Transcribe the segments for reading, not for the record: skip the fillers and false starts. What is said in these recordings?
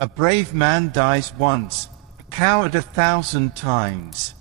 A brave man dies once, a coward 1,000 times.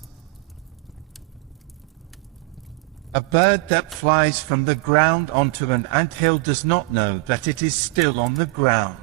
A bird that flies from the ground onto an anthill does not know that it is still on the ground.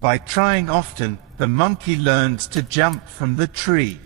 By trying often, the monkey learns to jump from the tree.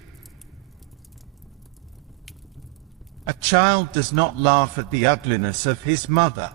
A child does not laugh at the ugliness of his mother.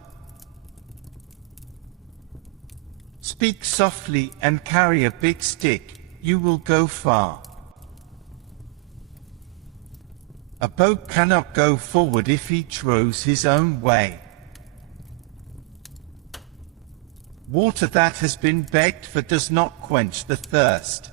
Speak softly and carry a big stick, you will go far. A boat cannot go forward if each rows his own way. Water that has been begged for does not quench the thirst.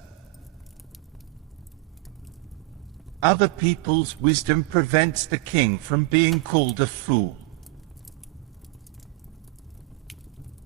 Other people's wisdom prevents the king from being called a fool.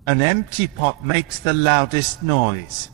An empty pot makes the loudest noise.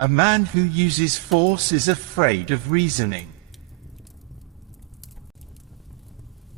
A man who uses force is afraid of reasoning.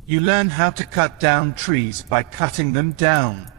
You learn how to cut down trees by cutting them down.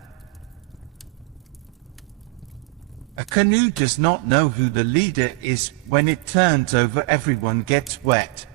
A canoe does not know who the leader is. When it turns over, everyone gets wet.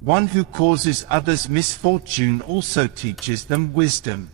One who causes others misfortune also teaches them wisdom.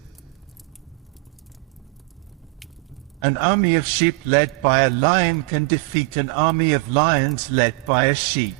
An army of sheep led by a lion can defeat an army of lions led by a sheep.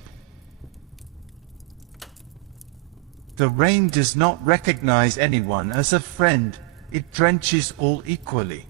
The rain does not recognize anyone as a friend, it drenches all equally.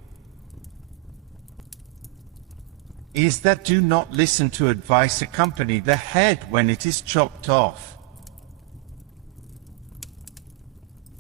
Ears that do not listen to advice accompany the head when it is chopped off.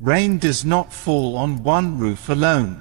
Rain does not fall on one roof alone.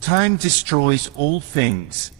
Time destroys all things.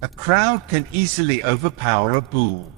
A crowd can easily overpower a bull.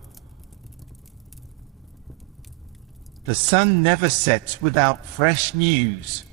The sun never sets without fresh news.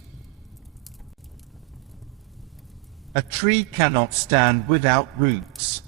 A tree cannot stand without roots.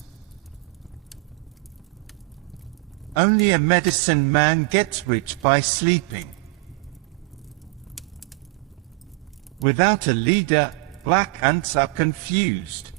Only a medicine man gets rich by sleeping. Without a leader, black ants are confused.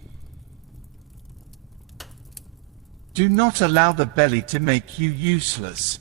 Do not allow the belly to make you useless.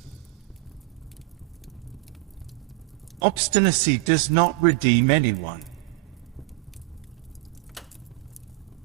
Obstinacy does not redeem anyone.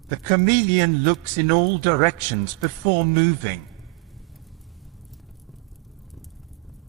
The chameleon looks in all directions before moving.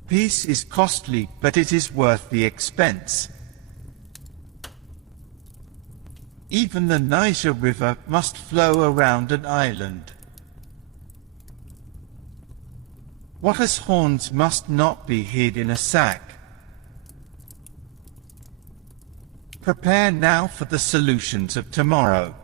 Peace is costly, but it is worth the expense. Even the Niger River must flow around an island. What has horns must not be hid in a sack. Prepare now for the solutions of tomorrow.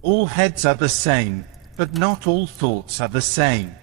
All heads are the same, but not all thoughts are the same.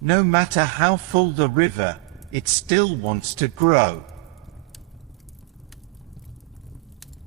No matter how full the river, it still wants to grow.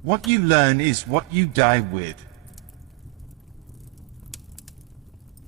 What you learn is what you die with.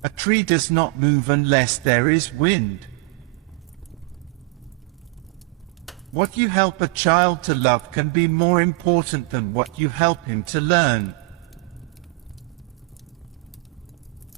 A tree does not move unless there is wind. What you help a child to love can be more important than what you help him to learn.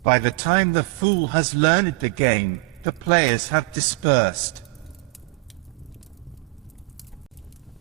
By the time the fool has learned the game, the players have dispersed.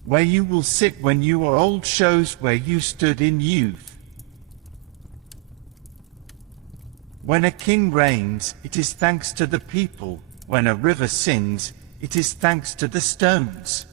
Where you will sit when you are old shows where you stood in youth. When a king reigns, it is thanks to the people. When a river sings, it is thanks to the stones.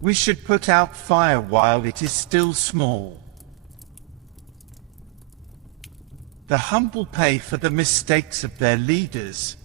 We should put out fire while it is still small. The humble pay for the mistakes of their leaders.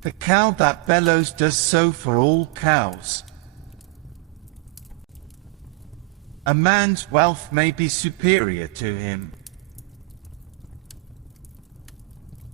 The cow that bellows does so for all cows. A man's wealth may be superior to him.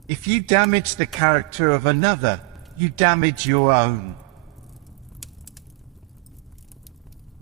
If you damage the character of another, you damage your own.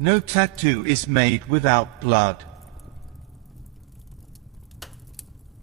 No tattoo is made without blood.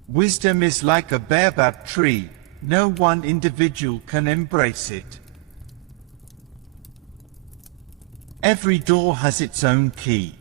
Wisdom is like a baobab tree, no one individual can embrace it. Every door has its own key.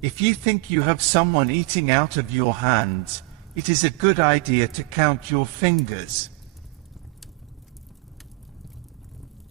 If you think you have someone eating out of your hands, it is a good idea to count your fingers.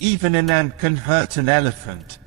Even an ant can hurt an elephant.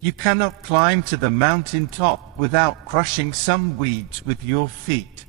You cannot climb to the mountain top without crushing some weeds with your feet.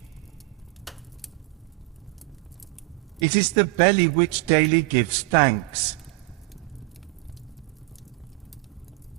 It is the belly which daily gives thanks.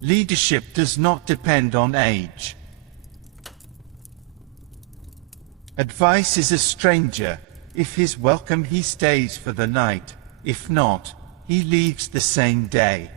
Leadership does not depend on age. Advice is a stranger. If he's welcome, he stays for the night. If not, he leaves the same day.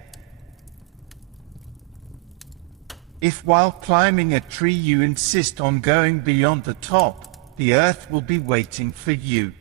If while climbing a tree you insist on going beyond the top, the earth will be waiting for you.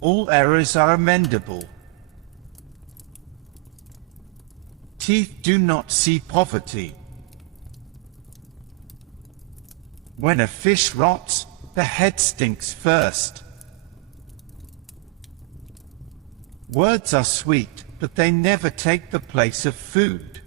All errors are amendable. Teeth do not see poverty. When a fish rots, the head stinks first. Words are sweet, but they never take the place of food.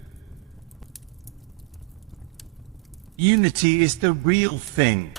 Unity is the real thing.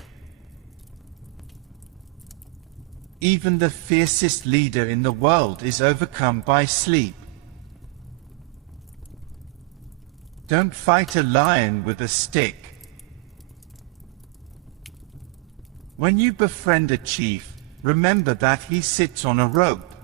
Even the fiercest leader in the world is overcome by sleep. Don't fight a lion with a stick. When you befriend a chief, remember that he sits on a rope.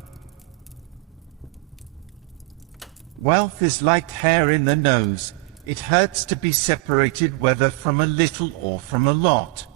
Wealth is like hair in the nose. It hurts to be separated, whether from a little or from a lot.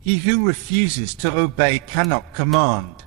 He who refuses to obey cannot command.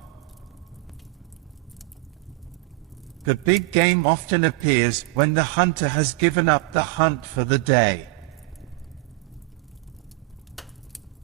The big game often appears when the hunter has given up the hunt for the day.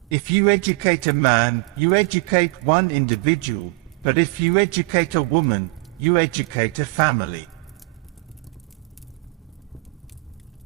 If you educate a man, you educate one individual, but if you educate a woman, you educate a family.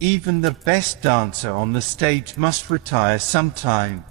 Even the best dancer on the stage must retire sometime.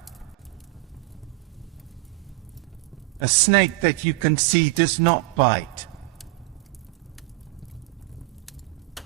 A snake that you can see does not bite.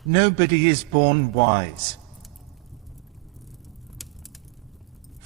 Nobody is born wise.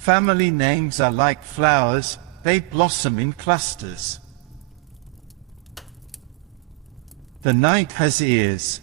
Family names are like flowers, they blossom in clusters. The night has ears.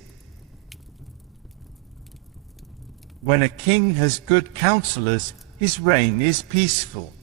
When a king has good counselors, his reign is peaceful.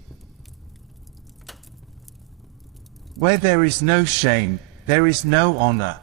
Where there is no shame, there is no honor.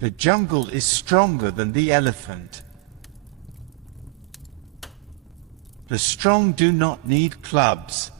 The jungle is stronger than the elephant. The strong do not need clubs.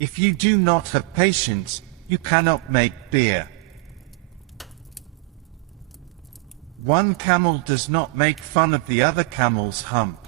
If you do not have patience, you cannot make beer. One camel does not make fun of the other camel's hump.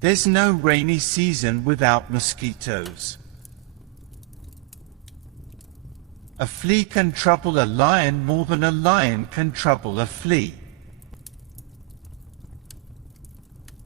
There's no rainy season without mosquitoes. A flea can trouble a lion more than a lion can trouble a flea.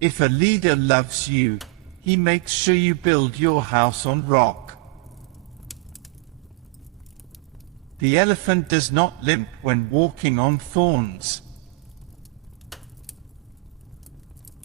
If a leader loves you, he makes sure you build your house on rock. The elephant does not limp when walking on thorns.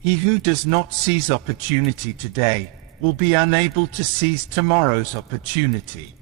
He who does not seize opportunity today will be unable to seize tomorrow's opportunity.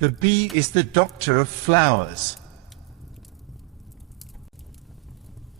The bee is the doctor of flowers.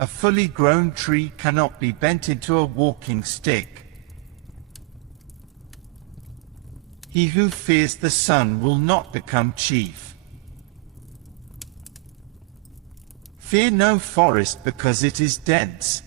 A fully grown tree cannot be bent into a walking stick. He who fears the sun will not become chief. Fear no forest because it is dense.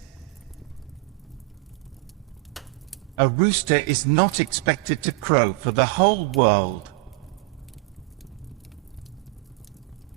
A rooster is not expected to crow for the whole world.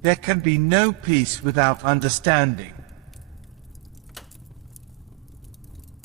There can be no peace without understanding.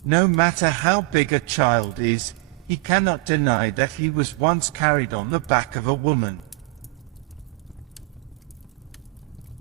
No matter how big a child is, he cannot deny that he was once carried on the back of a woman.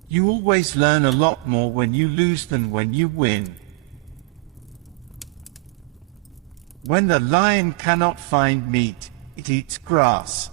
You always learn a lot more when you lose than when you win. When the lion cannot find meat, it eats grass.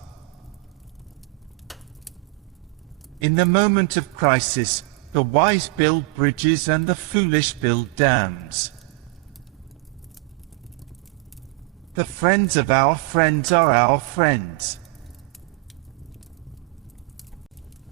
In the moment of crisis, the wise build bridges and the foolish build dams. The friends of our friends are our friends.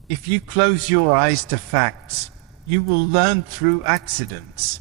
If you close your eyes to facts, you will learn through accidents.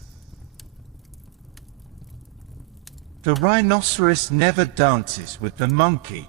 The rhinoceros never dances with the monkey.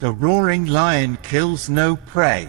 The roaring lion kills no prey.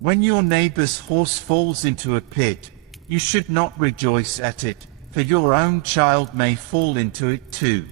When your neighbor's horse falls into a pit, you should not rejoice at it, for your own child may fall into it too.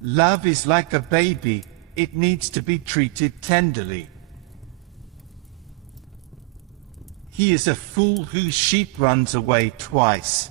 Love is like a baby, it needs to be treated tenderly. He is a fool whose sheep runs away twice.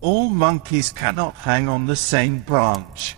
All monkeys cannot hang on the same branch.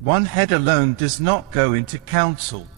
One head alone does not go into council.